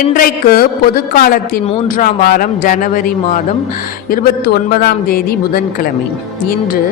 இன்றைக்கு பொதுக்காலத்தின் 3ஆம் வாரம் ஜனவரி மாதம் 29ஆம் தேதி புதன்கிழமை. இன்று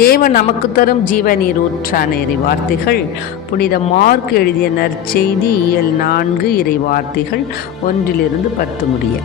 தேவன் நமக்கு தரும் ஜீவநீர் ஊற்றான இறை வார்த்தைகள் புனித மார்க் எழுதிய நற்செய்தி இயல் 4 இறை வார்த்தைகள் 1-10 முடிய.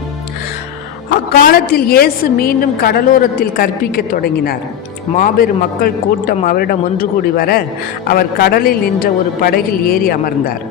அக்காலத்தில் இயேசு மீண்டும் கடலோரத்தில் கற்பிக்கத் தொடங்கினார். மாபெரும் மக்கள் கூட்டம் அவரிடம் ஒன்று கூடி வர அவர் கடலில் நின்ற ஒரு படகில் ஏறி அமர்ந்தார்.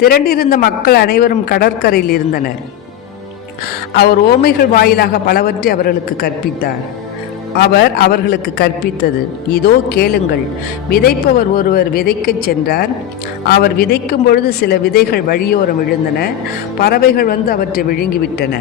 திரண்டிருந்த மக்கள் அனைவரும் கடற்கரையில் இருந்தனர். அவர் ஓமைகள் வாயிலாக பலவற்றை அவர்களுக்கு கற்பித்தார். அவர் அவர்களுக்கு கற்பித்தது, இதோ கேளுங்கள். விதைப்பவர் ஒருவர் விதைக்கச் சென்றார். அவர் விதைக்கும் பொழுது சில விதைகள் வழியோரம் விழுந்தன. பறவைகள் வந்து அவற்றை விழுங்கிவிட்டன.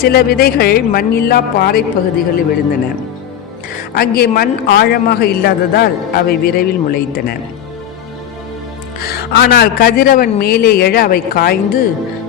சில விதைகள் மண்ணில்லா பாறை பகுதிகளில் விழுந்தன. அங்கே மண் ஆழமாக இல்லாததால் அவை விரைவில் முளைத்தன. ஆனால் கதிரவன் மேலே எழ அவை காய்ந்து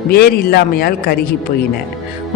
வேர் இல்லாமையால் கருகி போயின.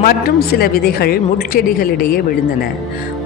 மற்றும் சில விதைகள் முட்செடிகளிடையே விழுந்தன.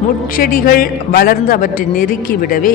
முட்செடிகள் வளர்ந்து அவற்றை நெருக்கி விடவே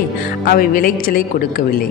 அவை விளைச்சலை கொடுக்கவில்லை.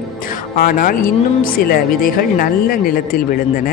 ஆனால் இன்னும் சில விதைகள் நல்ல நிலத்தில் விழுந்தன.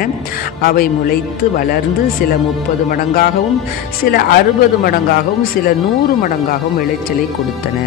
அவை முளைத்து வளர்ந்து சில 30 மடங்காகவும் சில 60 மடங்காகவும் சில 100 மடங்காகவும் விளைச்சலை கொடுத்தன.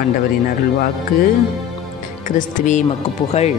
ஆண்டவரின் அருள்வாக்கு. கிறிஸ்துவே மக்கு புகழ்.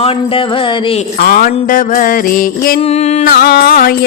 ஆண்டவரே ஆண்டவரே என்னாய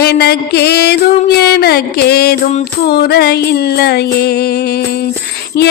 எனக்கேதும் குறையில்லையே.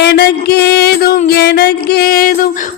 எனக்கேதும்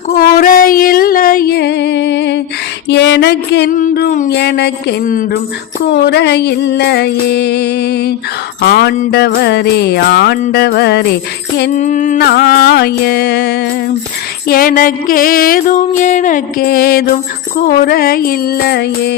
குறையில்லையே. எனக்கென்றும் குறையில்லையே. ஆண்டவரே ஆண்டவரே என்னாய எனக்கேதும் குறையில்லையே.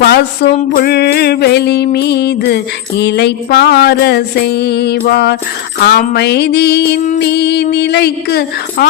பசும் புல்வெளி மீது இளைப்பாற செய்வார். அமைதியின் நிலைக்கு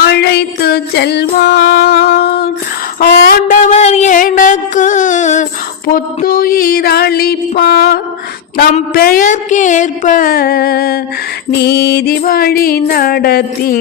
அழைத்து செல்வார். ஆண்டவர் எனக்கு புத்துயிர் அளிப்பார். தம் பெயர்க்கேற்ப நீதி வழி நடத்திடுவார்.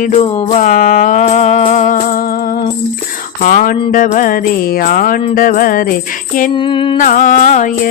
ஆண்டவரே ஆண்டவரே என்னாய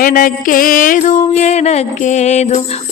எனக்கேதும்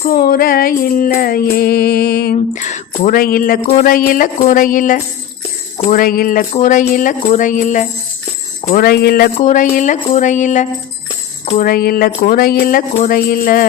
குறையில்லையே. குறையில்லை குறையில்லை குறையில்லை குறையில்லை குறையில்லை குறையில்லை குறையில்லை குறையில்லை குறையில்லை குறையில்லை குறையில்லை குறையில்லை.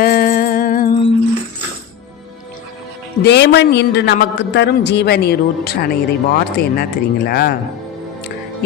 தேவன் இன்று நமக்கு தரும் ஜீவநீர் ஊற்றான இறை வார்த்தை என்ன தெரியுங்களா?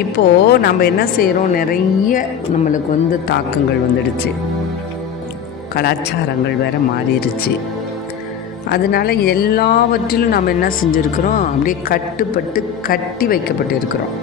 இப்போது நம்ம என்ன செய்கிறோம், நிறைய நம்மளுக்கு தாக்கங்கள் வந்துடுச்சு. கலாச்சாரங்கள் வேற மாறிடுச்சு. அதனால எல்லாவற்றிலும் நம்ம என்ன செஞ்சுருக்கிறோம், அப்படியே கட்டி வைக்கப்பட்டு இருக்கிறோம்.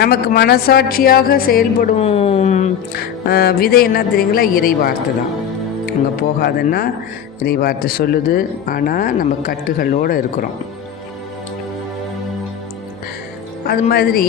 நமக்கு மனசாட்சியாக செயல்படும் விதை என்ன தெரியுங்களா? இறை வார்த்தை தான். அங்கே போகாதுன்னா இறை வார்த்தை சொல்லுது. ஆனால் நம்ம கட்டுகளோடு இருக்கிறோம். அது மாதிரி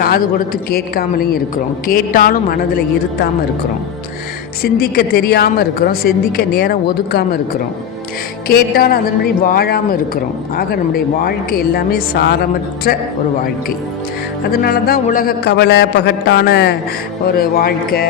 காது கொடுத்து கேட்காமலையும் இருக்கிறோம். கேட்டாலும் மனதில் இருத்தாமல் இருக்கிறோம். சிந்திக்க தெரியாமல் இருக்கிறோம். சிந்திக்க நேரம் ஒதுக்காமல் இருக்கிறோம். கேட்டாலும் அதன்படி வாழாமல் இருக்கிறோம். ஆக நம்முடைய வாழ்க்கை எல்லாமே சாரமற்ற ஒரு வாழ்க்கை. அதனால தான் உலக கவலை, பகட்டான ஒரு வாழ்க்கை,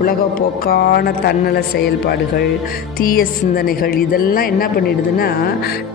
உலக போக்கான தன்னல செயல்பாடுகள், தீய சிந்தனைகள் இதெல்லாம் என்ன பண்ணிடுதுன்னா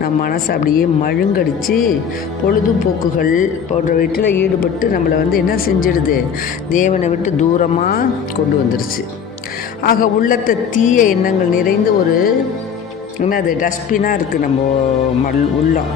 நம்ம மனசை அப்படியே மழுங்கடிச்சு பொழுதுபோக்குகள் போன்றவற்றில் ஈடுபட்டு நம்மளை என்ன செஞ்சிடுது, தேவனை விட்டு தூரமாக கொண்டு வந்துருச்சு. ஆக உள்ளத்தை தீய எண்ணங்கள் நிறைந்து ஒரு அது டஸ்ட்பினாக இருக்குது நம்ம உள்ளம்.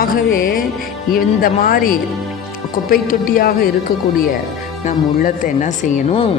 ஆகவே இந்த மாதிரி குப்பை தொட்டியாக இருக்கக்கூடிய நம் உள்ளத்தை என்ன செய்யணும்,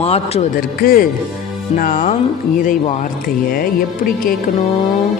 மாற்றுவதற்கு நாம் இறை வார்த்தையை எப்படி கேட்கணும்?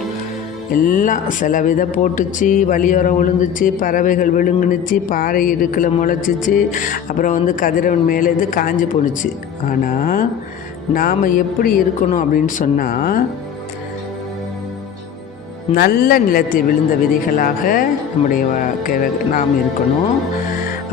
எல்லாம் சில விதை போட்டுச்சு, வழியோரம் விழுந்துச்சு, பறவைகள் விழுங்குனுச்சு, பாறை இடுக்கில் முளைச்சிச்சு, அப்புறம் கதிரவன் மேலேருந்து காஞ்சி போணுச்சு. ஆனால் நாம் எப்படி இருக்கணும் அப்படின்னு சொன்னால், நல்ல நிலத்தில் விழுந்த விதைகளாக நாம் இருக்கணும்.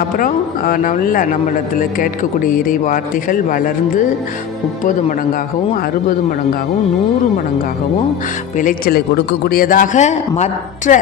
அப்புறம் நல்ல நம்மிடத்தில் கேட்கக்கூடிய இறை வார்த்தைகள் வளர்ந்து 30 மடங்காகவும் 60 மடங்காகவும் 100 மடங்காகவும் விளைச்சலை கொடுக்கக்கூடியதாக மற்ற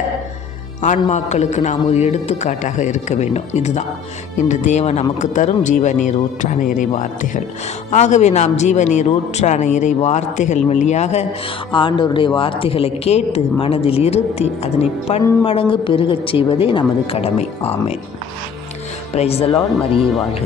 ஆன்மாக்களுக்கு நாம் ஒரு எடுத்துக்காட்டாக இருக்க வேண்டும். இதுதான் இன்று தேவன் நமக்கு தரும் ஜீவநீர் ஊற்றான இறை வார்த்தைகள். ஆகவே நாம் ஜீவநீர் ஊற்றான இறை வார்த்தைகள் வழியாக ஆண்டவருடைய வார்த்தைகளை கேட்டு மனதில் இருத்தி அதனை பன்மடங்கு பெருகச் செய்வதே நமது கடமை. ஆமென். Praise the Lord. மரியே வாழ்க.